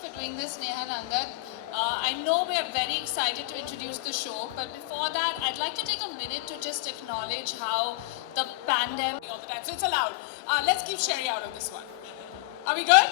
for doing this, Neha and Angad. I know we are very excited to introduce the show, but before that, I'd like to take a minute to just acknowledge how the pandemic all the time. So it's allowed. Let's keep Sherry out of this one. Are we good?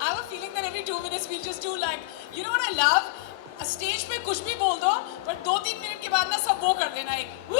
I have a feeling that every 2 minutes we'll just do like, you know what I love? A stage पे कुछ भी बोल दो, but 2-3 minute के बाद ना सब वो कर देना एक woo!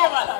ये वाला.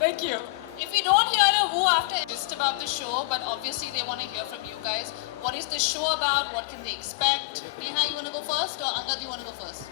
Thank you. If we don't hear a woo after just about the show, but obviously they want to hear from you guys. What is the show about? What can they expect? Neha, you want to go first, or Angad, you want to go first?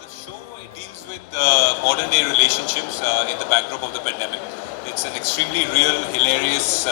The show deals with modern day relationships in the backdrop of the pandemic. It's an extremely real, hilarious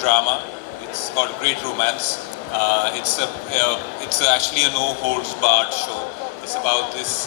drama. It's got great romance. It's actually a no holds barred show. It's about this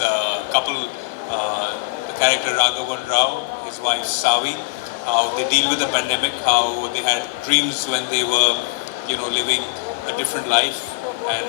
couple, the character Raghavan Rao, his wife Savi, how they deal with the pandemic, how they had dreams when they were, living a different life, and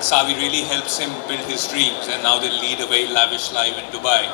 Savi really helps him build his dreams, and now they lead a very lavish life in Dubai.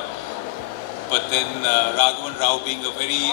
But then Raghavan Rao, being a very,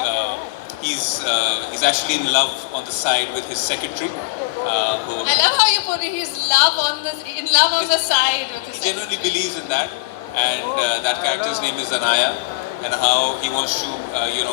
he's actually in love on the side with his secretary. I love how you put it. He's in love on the side with his He genuinely believes in that, and that character's name is Anaya, and how he wants to,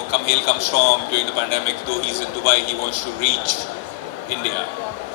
come hail, come storm during the pandemic. Though he's in Dubai, he wants to reach India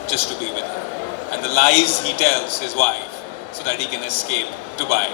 just to be with her. And the lies he tells his wife so that he can escape Dubai.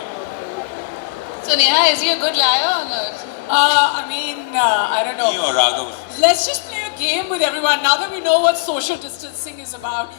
So Neha, is he a good liar or not? I don't know. Me or Raghav? Let's just play a game with everyone. Now that we know what social distancing is about,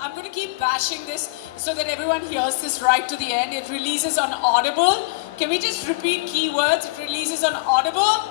I'm going to keep bashing this so that everyone hears this right to the end. It releases on Audible. Can we just repeat keywords? It releases on Audible.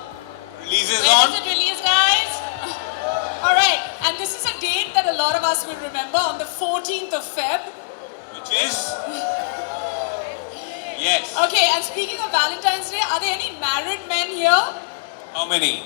Releases When on? does it release, guys? All right. And this is a date that a lot of us will remember on the 14th of Feb. Which is? Yes. Okay, and speaking of Valentine's Day, are there any married men here? How many?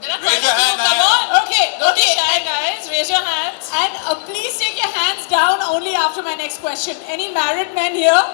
There are Raise quite your a few. hand, Come Naya. on. Okay, Don't be shy, guys. Raise your hands. And please take your hands down only after my next question. Any married men here?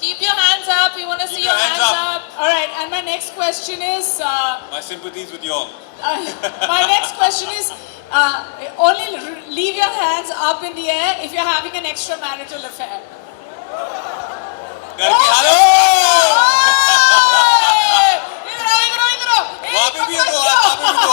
Keep your hands up. We want to see Keep your hands up. All right, and my next question is, My sympathies with you all. my next question is, only leave your hands up in the air if you're having an extramarital affair. करके hello वहाँ पे भी है तो वहाँ पे भी तो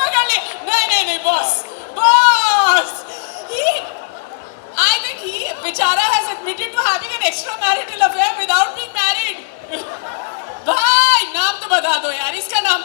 पकड़ ले नहीं boss I think he Bichara has admitted to having an extramarital affair without being married. भाई नाम तो बता दो यार इसका नाम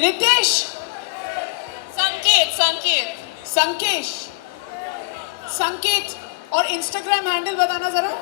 रितेश संकेत और इंस्टाग्राम हैंडल बताना जरा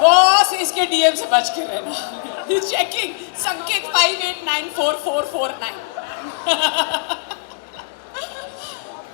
बॉस इसके डीएम से बच के रहना चेकिंग संकेत 58944449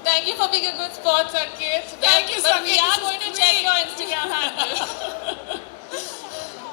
Thank you for being a good sport, Sanket. Thank you, But we Sanket. are This going is to check great. your Instagram handle.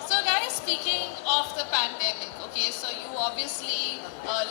So guys, speaking of the pandemic, okay, so you obviously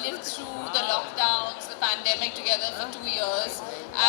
lived through the lockdowns, the pandemic together for 2 years.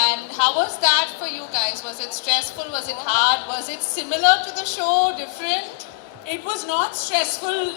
And how was that for you guys? Was it stressful? Was it hard? Was it similar to the show? Different? It was not stressful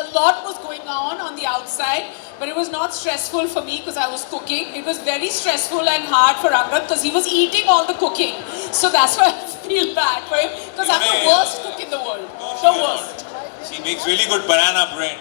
a lot was going on the outside, but it was not stressful for me because I was cooking. It was very stressful and hard for Angad because he was eating all the cooking. So that's why I feel bad for him because I'm the worst cook in the world. The worst. She makes really good banana bread.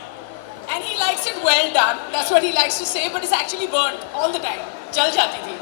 And he likes it well done. That's what he likes to say, but it's actually burnt all the time. Jal jati thi.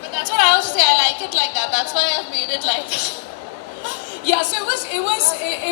But that's what I also say. I like it like that. That's why I've made it like that. Yeah, so it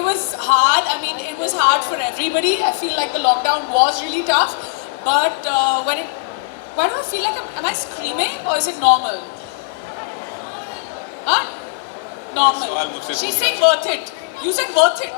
was hard. I mean, it was hard for everybody. I feel like the lockdown was really tough. But why do I feel like am I screaming or is it normal? Huh? Normal. She's saying worth it. You said worth it.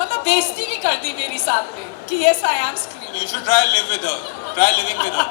मतलब बेइज्जती भी कर दी मेरी साथ में कि yes I am screaming. You should try live with her. Try living with her.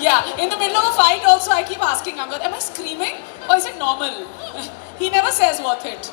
Yeah, in the middle of a fight also I keep asking Angad, am I screaming or is it normal? He never says worth it.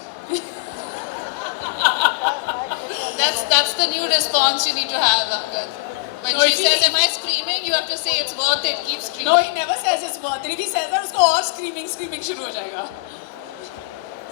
That's the new response you need to have, Angad. When No, she if he- says, am I screaming? You have to say it's worth it. Keep screaming. No, he never says it's worth it. If he says that, उसको और screaming शुरू हो जाएगा.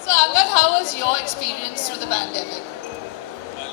So Angad, how was your experience through the pandemic?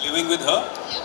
Living with her, Yeah.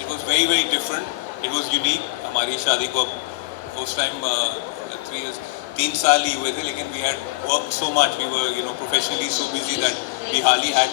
it was very very different. It was unique. हमारी शादी को उस time 3 years 3 साल ही हुए थे, लेकिन we had worked so much. We were professionally so busy that we hardly had.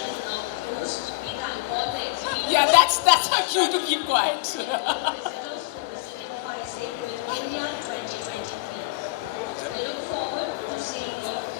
Yeah, that's her cue to keep quiet.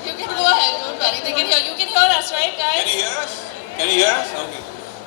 You can go ahead, don't worry. They can hear. You can hear us, right, guys? Can you hear us? Can you hear us? Okay.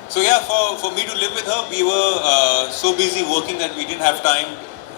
So yeah, for me to live with her, we were so busy working that we didn't have time.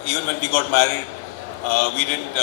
Even when we got married, we didn't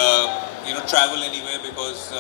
travel anywhere because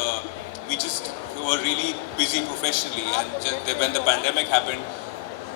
we just were really busy professionally. And when the pandemic happened,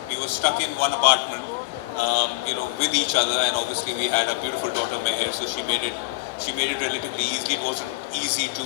we were stuck in one apartment, with each other. And obviously, we had a beautiful daughter, Meher, so she made it relatively easy. It wasn't easy to,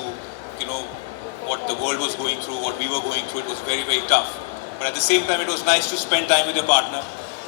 what the world was going through, what we were going through. It was very very tough. But at the same time, it was nice to spend time with your partner.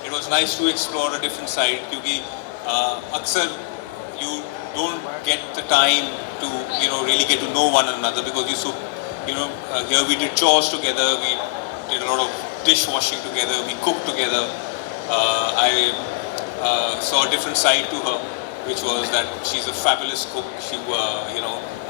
It was nice to explore a different side. Because अक्सर you don't get the time to really get to know one another, because here we did chores together, we did a lot of dishwashing together, we cooked together. I saw a different side to her, which was that she's a fabulous cook. She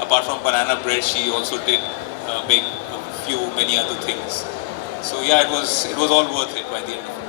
apart from banana bread, she also did make many other things. So yeah, it was all worth it by the end of it.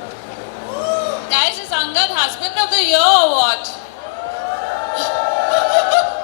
Guys, is Angad husband of the year or what?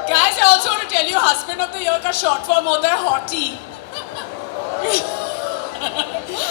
Guys, I also want to tell you, husband of the year का short form होता है hottie.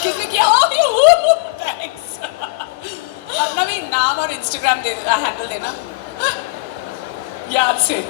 किसने किया? Oh, you! Thanks. अपना भी नाम और Instagram handle देना. याद से.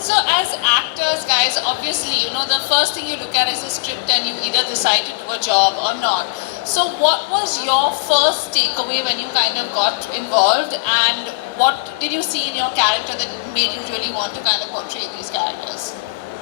So as actors, guys, obviously, the first thing you look at is the script and you either decide to do a job or not. So what was your first takeaway when you kind of got involved, and what did you see in your character that made you really want to kind of portray these characters?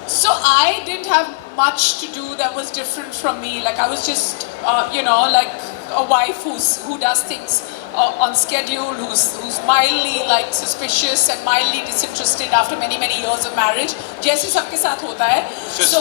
So I didn't have much to do that was different from me. Like I was just, like a wife who does things on schedule, who's mildly like suspicious and mildly disinterested after many years of marriage. जैसे सबके साथ होता है. Just So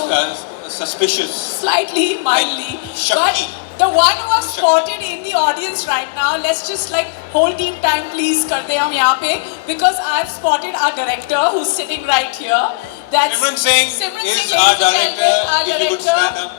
suspicious. slightly, mildly. But the one who I've spotted in the audience right now, let's just like hold team time please कर दे हम यहाँ पे, because I've spotted our director who's sitting right here. That's Simran Singh is our director. If you could stand up.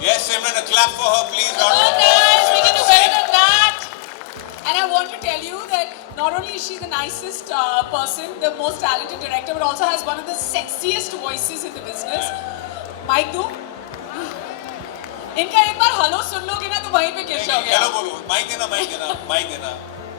Yes, Simran, a clap for her, please. Come on, guys, we can do better than that. And I want to tell you that not only is she the nicest person, the most talented director, but also has one of the sexiest voices in the business. Mic do? इनका एक बार hello सुन लोगे ना तो वहीं पे गिर जाओगे. Hello बोलो, माइक देना.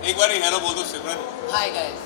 एक बार ही हेलो बोल दो सिमरन. Hi, guys.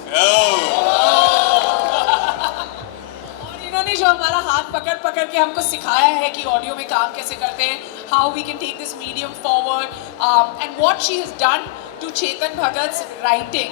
और इन्होंने जो हमारा हाथ पकड़ के हमको सिखाया है कि ऑडियो में काम कैसे करते हैं, how we can take this medium forward, and what she has done to Chetan Bhagat's writing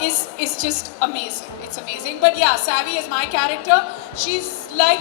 is just amazing. It's amazing. But yeah, Savvy as my character, she's like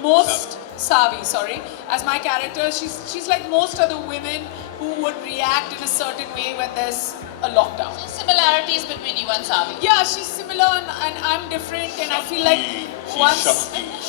most Savvy, sorry. As my character, she's like most of the women who would react in a certain way when there's a lockdown. Similarities between you and Savi. Yeah, she's similar and I'm different, and I feel like She's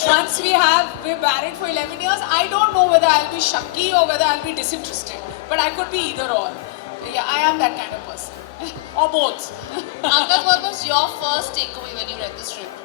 once we're married for 11 years, I don't know whether I'll be Shakti or whether I'll be disinterested. But I could be either or. Yeah, I am that kind of person. Or both. Angad, what was your first takeaway when you read the script?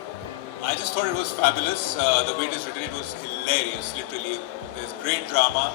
I just thought it was fabulous. The way it is written, it was hilarious, literally. There's great drama.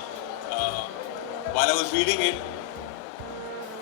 While I was reading it,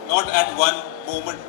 not at one moment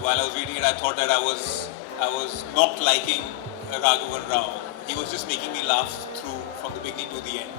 while I was reading it, I thought that I was not liking Raghavan Rao. He was just making me laugh through from the beginning to the end.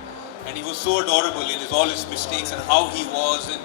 And he was so adorable in all his mistakes and how he was, and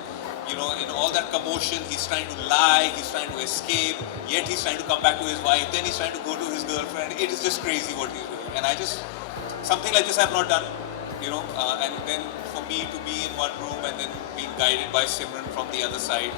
in all that commotion, he's trying to lie, he's trying to escape, yet he's trying to come back to his wife, then he's trying to go to his girlfriend. It is just crazy what he's doing. And something like this I've not done, and then for me to be in one room and then being guided by Simran from the other side,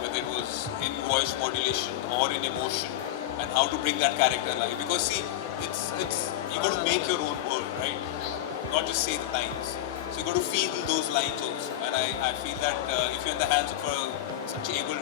whether it was in voice modulation or in emotion, and how to bring that character alive. Because see, it's you got to make your own world, right? Not just say the lines. So you got to feel those lines also. And I feel that if you're in the hands of a such able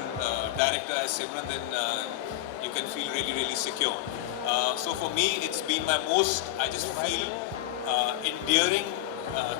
director as Simran, then you can feel really, really secure. So for me, it's been my most, I just feel endearing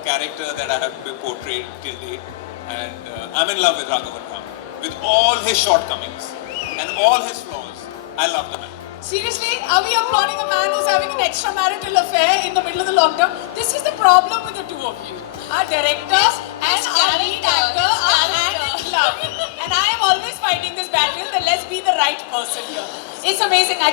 character that I have been portrayed till date. And I'm in love with Raghavan Ram. With all his shortcomings and all his flaws, I love the man. Seriously, are we applauding a man who's having an extramarital affair in the middle of the lockdown? This is the problem with the two of you. Our director and our lead actor are hand in glove. And I am always fighting this battle that let's be the right person here. It's amazing. I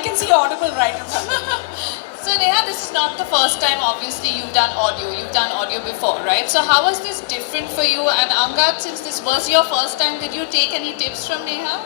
can see Audible right in front of me. So Neha, this is not the first time obviously you've done audio. You've done audio before, right? So how was this different for you? And Angad, since this was your first time, did you take any tips from Neha?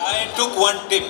I took one tip,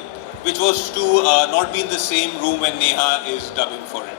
which was to not be in the same room when Neha is dubbing for it.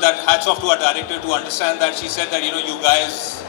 That hats off to our director to understand that. She said that, you guys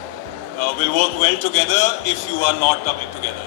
will work well together if you are not dubbing together.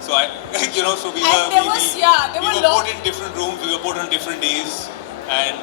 So so we were put in different rooms, we were put on different days, and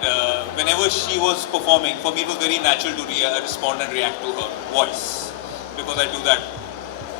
whenever she was performing, for me it was very natural to respond and react to her voice, because I do that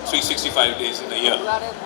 365 days in a year.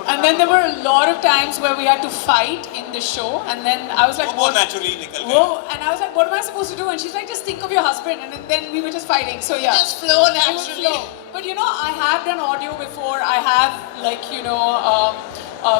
And then there were a lot of times where we had to fight in the show, and then I was like, what? Naturally, and I was like, what am I supposed to do? And she's like, just think of your husband, and then we were just fighting. So yeah, just flow naturally. But I have done audio before. I have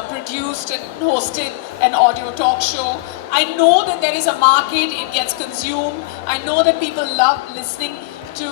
produced and hosted an audio talk show. I know that there is a market, it gets consumed. I know that people love listening to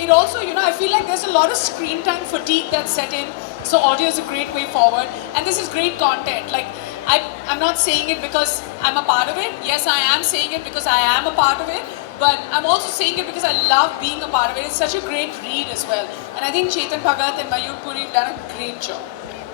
it also, I feel like there's a lot of screen time fatigue that's set in. So audio is a great way forward. And this is great content. Like, I'm not saying it because I'm a part of it. Yes, I am saying it because I am a part of it. But I'm also saying it because I love being a part of it. It's such a great read as well. And I think Chetan Bhagat and Mayur Puri have done a great job.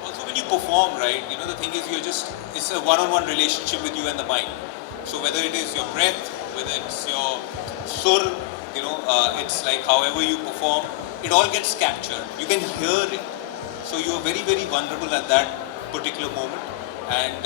Also when you perform, right, the thing is it's a one-on-one relationship with you and the mind. So whether it is your breath, whether it's your sur, it's like however you perform, it all gets captured. You can hear it. So you are very, very vulnerable at that particular moment. And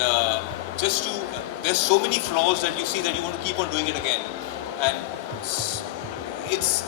there's so many flaws that you see that you want to keep on doing it again. And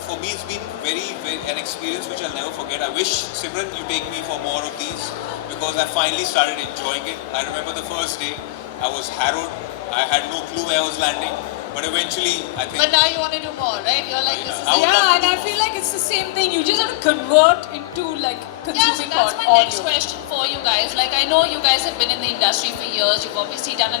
for me, it's been very, very an experience which I'll never forget. I wish, Simran, you take me for more of these, because I finally started enjoying it. I remember the first day, I was harrowed. I had no clue where I was landing. But eventually, I think... But now you want to do more, right? You're like, this is... Yeah, and I feel like it's the same thing. You just have to convert into, consuming so that's my audio. next question for you guys. Like, I know you guys have been in the industry for years. You've obviously done a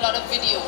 lot of video.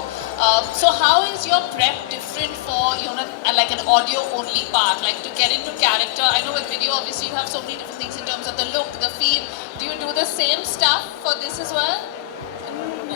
So how is your prep different for, like an audio-only part? Like, to get into character? I know with video, obviously, you have so many different things in terms of the look, the feel. Do you do the same stuff for this as well?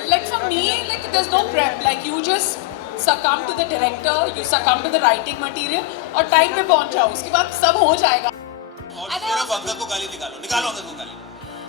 Like, for me, there's no prep. Like, you just succumb to the director, you succumb to the writing material, और time पे पहुंच जाओ, उसके बाद सब हो जाएगा. और सिर्फ अंगद को गाली निकालो अंगद को गाली.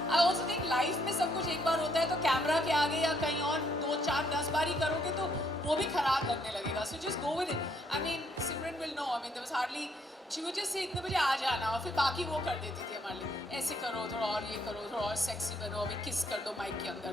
I also think life में सब कुछ एक बार होता है, तो कैमरा के आगे या कहीं और 2, 4, 10 बार ही करोगे तो वो भी खराब लगने लगेगा. So just go with it. I mean, Simran will know. I mean, there was hardly. She would just say इतने बजे आ जाना, और फिर बाकी वो कर देती थी हमारे लिए. ऐसे करो, थोड़ा और ये करो, थोड़ा और सेक्सी बनो, अभी किस कर दो माइक के अंदर.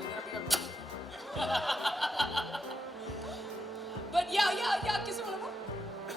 But yeah, किसे बोलो?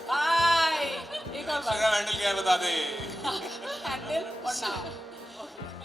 Bye. एक और बार. मेरा हैंडल क्या है बता दे. Handle or now?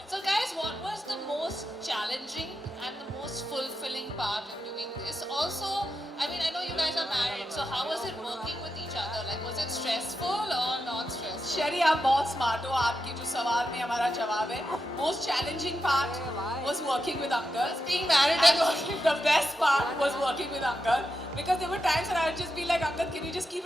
So guys, what was the most challenging and the most fulfilling part of doing this? Also, I mean, I know you guys are married, so how was it working with each other? Like, was it stressful or not stressful? शरी, आप बहुत smart हो. आपके जो सवाल में हमारा जवाब है. Most challenging part was working with Angad. Being married and working. The best part was working with Angad. Because there were times when I would just be like, Angad, can you just keep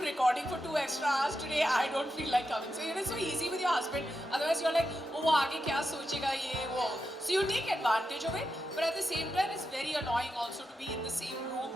recording for 2 extra hours today? I don't feel like coming. So it's so easy with your husband. Otherwise you're like, oh, वो आगे क्या सोचेगा ये वो. So you take advantage of it. But at the same time, it's very annoying also to be in the same room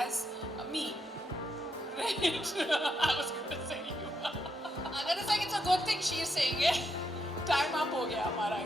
as me. Right? I was going to say you. Angad is like, it's a good thing she's saying it. Time up हो गया हमारा.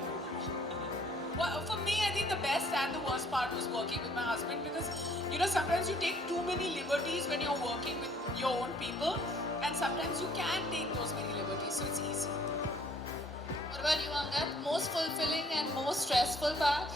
Well, for me, I think the best and the worst part was working with my husband, because sometimes you take too many liberties when you're working with your own people, and sometimes you can take those many liberties, so it's easy. What about you, Angad? Most fulfilling and most stressful part?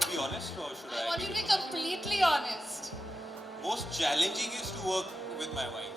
To be honest, or should I? I want you to be completely honest. Most challenging is to work with my wife.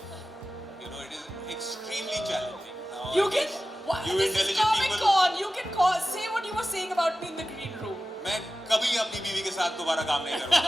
extremely challenging. Now, You I can. guess What, you this is intelligent Comic people. Con. You can call, say what you were saying about me in the green room. मैं कभी अपनी बीवी के साथ दोबारा काम नहीं करूँगा.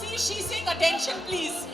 See, she's saying attention, please.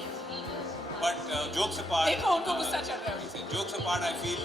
But jokes apart, देखो उनको गुस्सा चल रहा है. jokes apart, I feel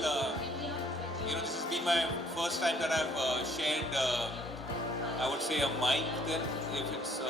this has been my first time that I've shared, I would say, a mic. Then, if it's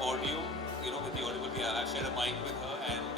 audio, with the audible, yeah, I've shared a mic with her, and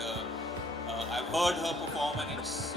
I've heard her perform, and it's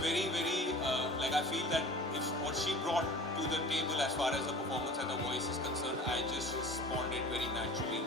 very, very like I feel that if what she brought to the table as far as the performance and the voice is concerned, I just responded very naturally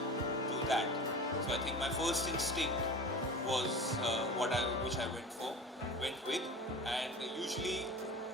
to that. So I think my first instinct was which I went with, and usually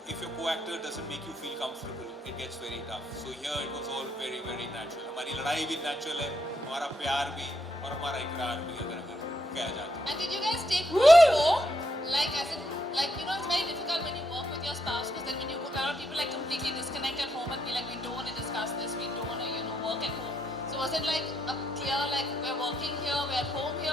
if your co-actor doesn't make you feel comfortable, it gets very tough. So here it was all very, very natural. हमारी लड़ाई भी natural है, हमारा प्यार भी और हमारा इकरार भी अगर कहा जाता है. And did you guys take it home? Like, as in, it's very difficult when you work with your spouse, because then when you go, a lot of people completely disconnect at home and be like, we don't want to discuss this, we don't want to, work at home. So was it like a clear, we're working here, we're at home here,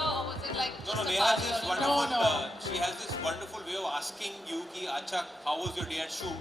or was it like just No, a Neha has party this all wonderful, around? she has this wonderful way of asking you ki, Acha, how was your day at shoot?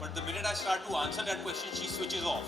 But the minute I start to answer that question, she switches off.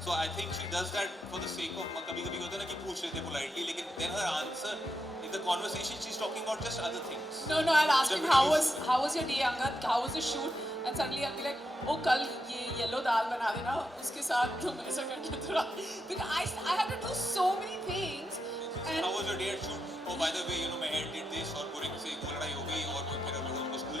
So I think she does that for the sake of, कभी-कभी होता है ना कि पूछ लेते politely, लेकिन then her answer, in the conversation, she's talking about just other things. No, I'll ask Which him are very how was your day, Angad? How was the shoot? And suddenly I'll be like, oh, कल ये yellow दाल बना देना, उसके साथ जो मैंने ऐसा करना थोड़ा. Because I have to do so many things. And How was your day at shoot? Oh, by the way, my head did this, और पूरे से एक लड़ाई हो गई, और फिर हम लोगों को स्कूल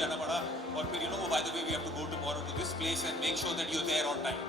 जाना पड़ा, और फिर oh, by the way, we have to go tomorrow to this place and make sure that you're there on time.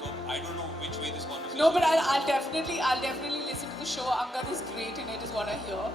So I don't know which way this conversation. no, but I'll definitely listen to the show. Angad is great in it, is what I hear.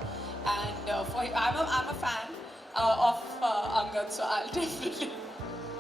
And I'm a fan of Angad, so I'll definitely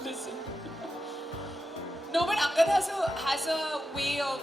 listen. No, but Angad has a way of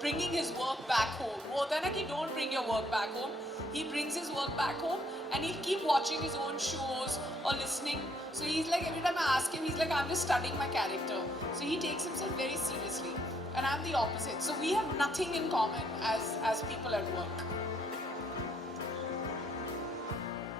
bringing his work back home. वो होता है ना कि don't bring your work back home. He brings his work back home and he'll keep watching his own shows or listening. So he's like, every time I ask him, he's like, I'm just studying my character. So he takes himself very seriously. And I'm the opposite. So we have nothing in common as people at work.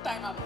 Time up.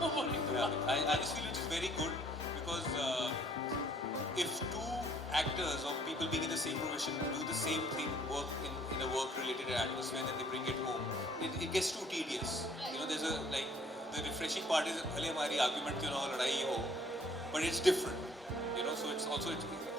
I just feel it is very good because if two actors or people being in the same profession do the same thing, work in a work-related atmosphere, and then they bring it home, it gets too tedious. There's the refreshing part is भले हमारी argument क्यों ना हो, लड़ाई हो, but it's different. So it's also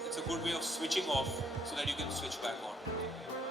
it's a good way of switching off so that you can switch back on.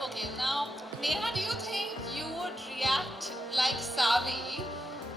Okay, now, Neha, do you think you would react like Savi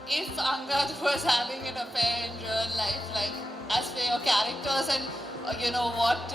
if Angad was having an affair in real life, as per your characters and what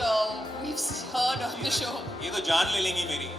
we've heard on the show? ये तो जान ले लेंगी मेरी,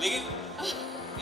लेकिन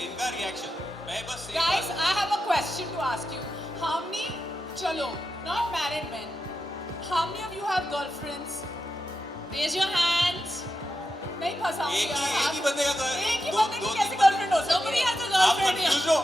इनका reaction, मैं बस Guys, I have a question to ask you. How many, not married men, how many of you have girlfriends? Raise your hands. नहीं फंसाऊंगी एक ही बंदे का एक ही बंदे की कैसे girlfriend हो सकती Nobody है? has a आप girlfriend here. confused हो?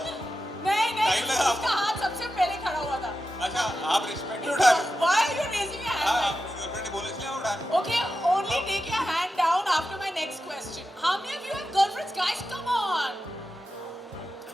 नहीं Time लगा उसका हाथ सबसे पहले खड़ा हुआ था. अच्छा, आप respect नहीं उठा रहे? Why are you raising your hand? हाँ, आपकी girlfriend ने बोला इसलिए उठा रहे? Okay, only take your hand down after my next question. How many of you have girlfriends? Guys, come on.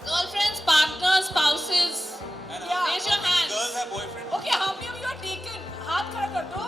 Girlfriends, partners, spouses. And Yeah. Raise your how many hands. girls have boyfriend? Okay, how many of you are taken? हाथ खड़ा कर दो.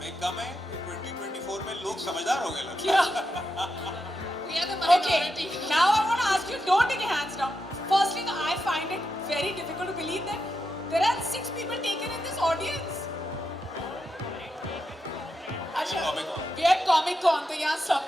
मैं कम है, 2024 में लोग समझदार हो गए लगता है. क्या? We are the Okay, minority. now I want to ask you, don't take your hands down. Firstly, I find it very difficult to believe that there are 6 people taken in this audience. अच्छा, Comic-Con. we are Comic-Con, तो यहाँ सब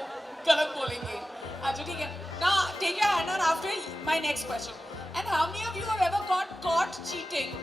गलत बोलेंगे. अच्छा ठीक है. Now take your hand on after my next question. And how many of you have ever got caught cheating?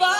Bye.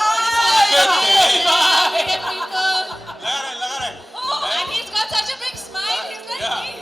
Bye, people. लगा रहे. Oh, and he's got such a big smile. He's like Yeah. me.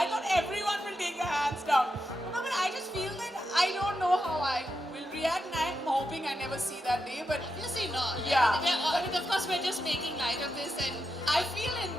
I thought everyone will take their hands down. No, but I just feel that I don't know how I will react, and I'm hoping I never see that day. But Obviously not. Yeah. I mean, of course, we're just making light of this, and I feel in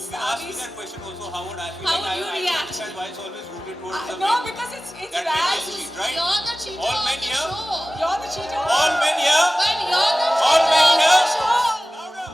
You can ask me Savi's. that question also. How would I feel? How Like would you I react? understand why it's always rooted towards the No, men. because it's That men Raz. will cheat, right? you're the cheater All on men the here? show. You're the cheater. All men here? But you're the All cheater men on the here? show. Louder.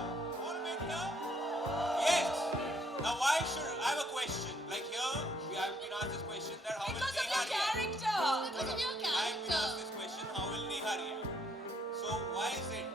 All men here? Yes. I have a question. Like here, we have been asked this question that how Because will of Neha your react? character. Because of your I have been character. asked this question, how will Neha react? So why is it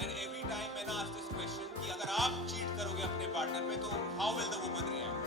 that every time मैंने asked this question कि अगर आप cheat करोगे अपने partner पे तो how will the woman react?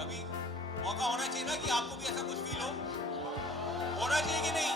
कभी मौका होना चाहिए ना कि आपको भी ऐसा कुछ feel हो? होना चाहिए कि नहीं?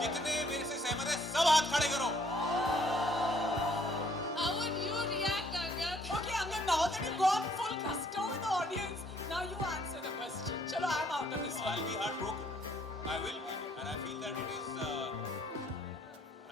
जितने मेरे से सहमत है सब हाथ खड़े करो. How would you react, Angad? Okay, Angad, now that you've gone full gusto with the audience, now you answer the question. Chalo, I'm out of this one. I'll be heartbroken. I will be, and I feel that it is.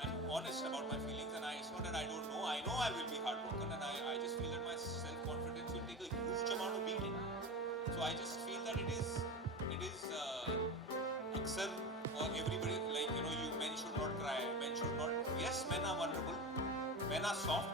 I'm honest about my feelings, and it's not that I don't know. I know I will be heartbroken, and I just feel that my self-confidence will take a huge amount of beating. So I just feel that it is. Aksar or everybody, like men should not cry. Men should not. Yes, men are vulnerable. Men are soft.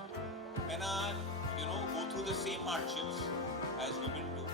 Men are go through the same hardships as women do.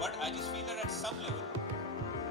But I just feel that at some level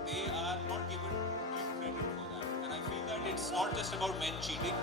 they are not given due credit for that. And I feel that it's not just about men cheating.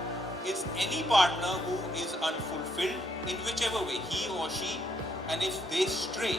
It's any partner who is unfulfilled in whichever way, he or she, and if they stray,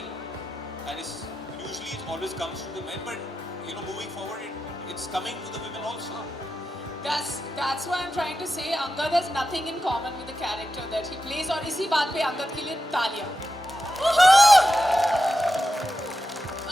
and it always comes to the men, but moving forward it's coming to the women also. That's why I'm trying to say Angad has nothing in common with the character that he plays. और इसी बात पे Angad के लिए तालियां.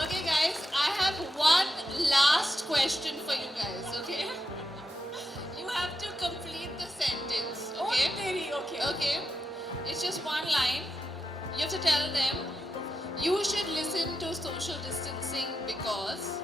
Okay, guys, I have one last question for you guys, okay? You have to complete the sentence, okay? Oh, तेरी, okay. Okay. It's just one line. You have to tell them you should listen to social distancing because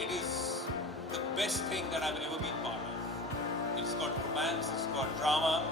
it is the best thing that I've ever been part of. It's got romance, it's got drama,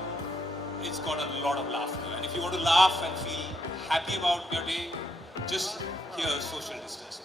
it's got a lot of laughter. And if you want to laugh and feel happy about your day, just hear social distancing.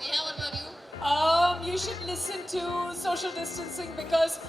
Neha, what about you? You should listen to social distancing because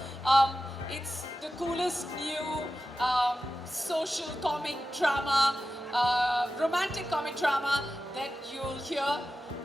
it's the coolest new social comic drama, romantic comic drama that you'll hear,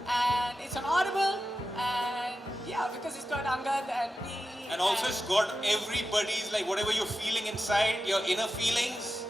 and it's on Audible, and yeah, because it's got Angad and me. And also it's got everybody's, like whatever you're feeling inside, your inner feelings,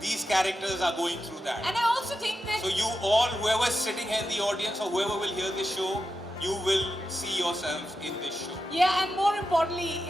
these characters are going through that. And I also think that So you all, whoever's sitting here in the audience or whoever will hear this show, you will see yourself in this show. yeah, and more importantly,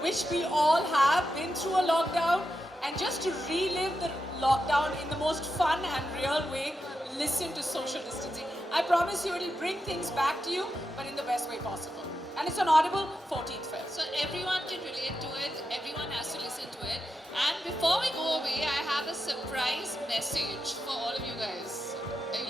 which we all have been through a lockdown, and just to relive the lockdown in the most fun and real way, listen to social distancing. I promise you it'll bring things back to you, but in the best way possible. And it's on Audible, 14th Feb. So everyone can relate to it, everyone has to listen to it. And before we go away, I have a surprise message for all of you guys. Are you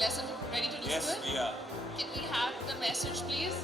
ready to listen Yes, to it? we are. Can we have the message, please?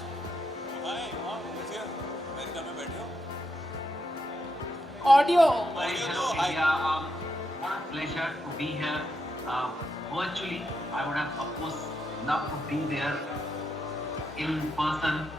Hi, who's here? America में बैठे हो? Audio. Hi, Audio hello to- hi. India. What a pleasure to be here. Virtually, I would have of course loved to be there in person,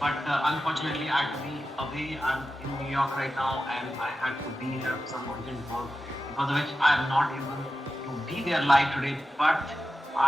but unfortunately I had to be away. I'm in New York right now, and I had to be here for some urgent work, because of which I am not able to be there live today. But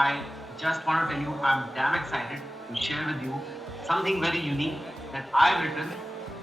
I just want to tell you, I'm damn excited to share with you something very unique that I've written.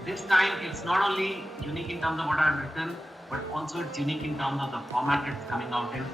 This time it's not only unique in terms of what I've written, but also it's unique in terms of the format it's coming out in.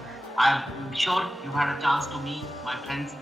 I'm sure you've had a chance to meet my friends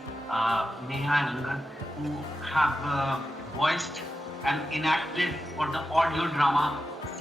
Neha and Angad, who have voiced and enacted for the audio drama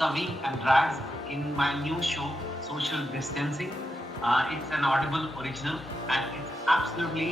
Savi and Drags in my new show Social Distancing. It's an Audible original, and it's absolutely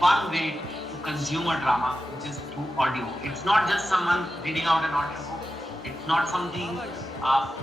fun way to consume a drama, which is through audio. It's not just someone reading out an audio book. It's not something.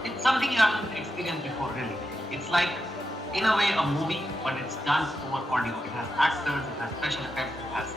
It's something you haven't experienced before, really. It's like, in a way, a movie, but it's done over audio. It has actors, it has special effects, it has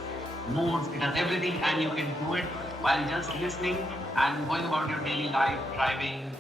moods, it has everything, and you can do it while just listening and going about your daily life, driving,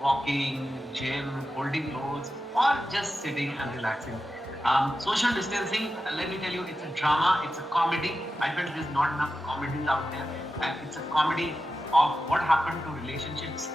walking, gym, holding clothes, or just sitting and relaxing. Social distancing, let me tell you, it's a drama, it's a comedy. I felt there's not enough comedies out there, and it's a comedy of what happened to relationships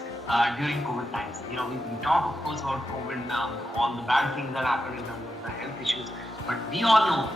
during COVID times. We talk, of course, about COVID now, all the bad things that happened in terms of the health issues, but we all know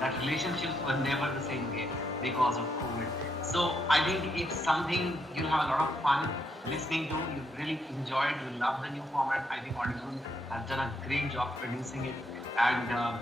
that relationships were never the same way because of COVID. So I think it's something you'll have a lot of fun listening to. You really enjoy it. You love the new format. I think Audible has done a great job producing it, and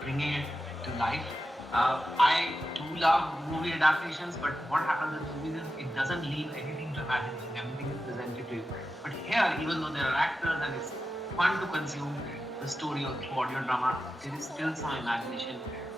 bringing it to life. I do love movie adaptations, but what happens in movies is it doesn't leave anything to imagination. Everything is presented to you. But here, even though there are actors and it's fun to consume the story of audio drama, there is still some imagination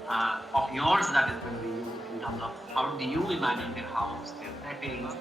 of yours that is going to be used in terms of how do you imagine their house, their settings,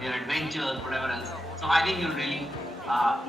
their adventures, whatever else. So I think you'll really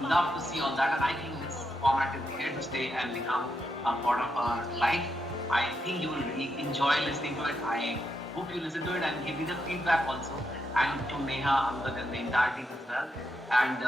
love to see all that, and I think this format is here to stay and become a part of our life. I think you will really enjoy listening to it. I hope you listen to it and give me the feedback also, and to Neha, Angad, and the entire team as well. And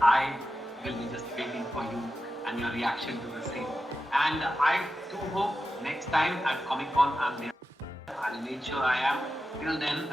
I will be just waiting for you and your reaction to the same. And I do hope next time at Comic Con I'm there. I'll make sure I am. Till then,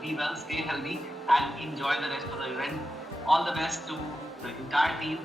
be well, stay healthy, and enjoy the rest of the event. All the best to the entire team.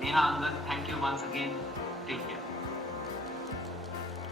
Neha, Angad, thank you once again. Take care.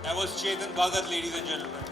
That was Chetan Bhagat, ladies and gentlemen.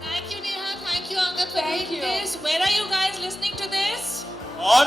Thank you, Neha. Thank you, Angad, for Thank doing you. this. Where are you guys listening to this? On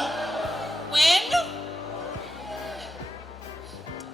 When?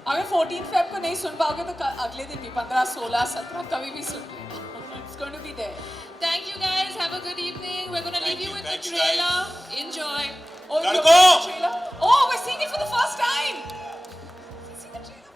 अगर 14 Feb को नहीं सुन पाओगे तो अगले दिन भी 15, 16, 17 कभी भी सुन लेना. It's going to be there. Thank you guys. Have a good evening. We're going to leave you with the Thank you, trailer. Enjoy. Oh, Gotta you're go! watching the trailer? Oh, we're seeing it for the first time. We're seeing the trailer.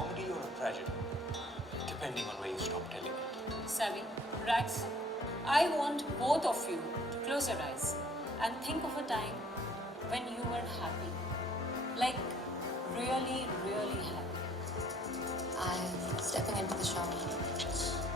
comedy or a tragedy, depending on where you stop telling it. Savi, Rax, I want both of you to close your eyes and think of a time when you were happy. Like, really, really happy. I'm stepping into the shower.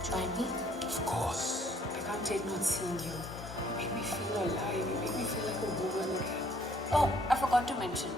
Join me? Of course. I can't take not seeing you. You make me feel alive. You make me feel like a woman again. Oh, I forgot to mention,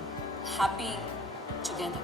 happy together.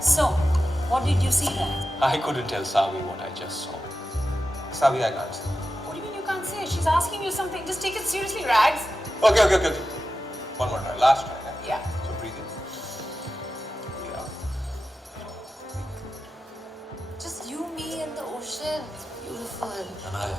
So, what did you see, Rax? I couldn't tell Savi what I just saw. Savi, I can't say. What do you mean you can't say? She's asking you something. Just take it seriously, Rags. Okay. One more try. Last try. Yeah. So breathe in. Breathe out. Just you, me, and the ocean. It's beautiful. Anaya.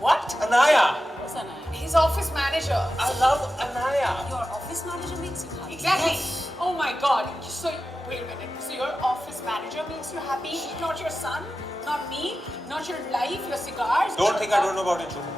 What? Anaya! What's that? His office manager. I love Anaya. Your office manager makes you happy. Exactly. Oh my God. So, wait a minute. So your office manager makes you happy? Not your son? Not me? Not your life? Your cigars? Don't think I don't know about it, Chubu.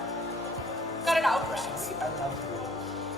Cut it out, Rags. I love you.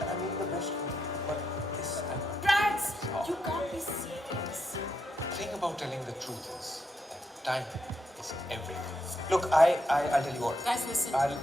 And I mean the best for you. But this time, Rags, you can't be serious. the thing about telling the truth is that time is everything. Look, I'll tell you what. Guys, listen. I'll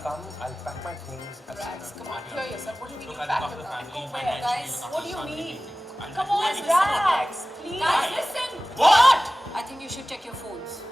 come, I'll pack my things. Rags, come on, hear yourself. What do you mean Look, you I back look with after the that? family, Go where, financially, guys? look What do after you the mean? family. Come on, Guys, Rags, please. Guys, listen. What? I think you should check your phones.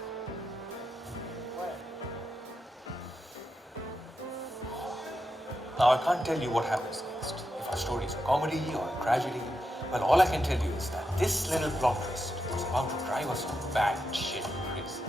Now, I can't tell you what happens next. If our story is a comedy or a tragedy, well, all I can tell you is that this little plot twist is about to drive us all bad shit crazy.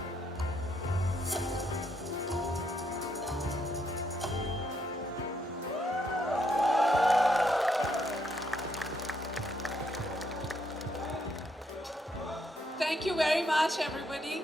Thank you very much, everybody.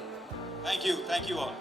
Thank you all.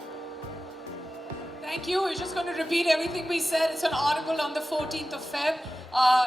Thank you. We're just going to repeat everything we said. It's an audible on the 14th of Feb.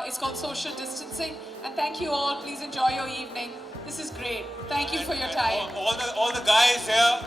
It's called Social Distancing. And thank you all. Please enjoy your evening. This is great. Thank you for your time. All the guys here,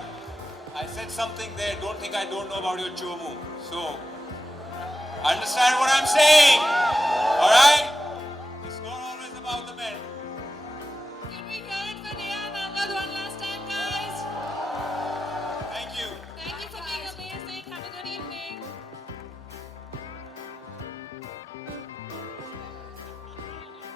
I said something there. Don't think I don't know about your chomu. So, understand what I'm saying. All right?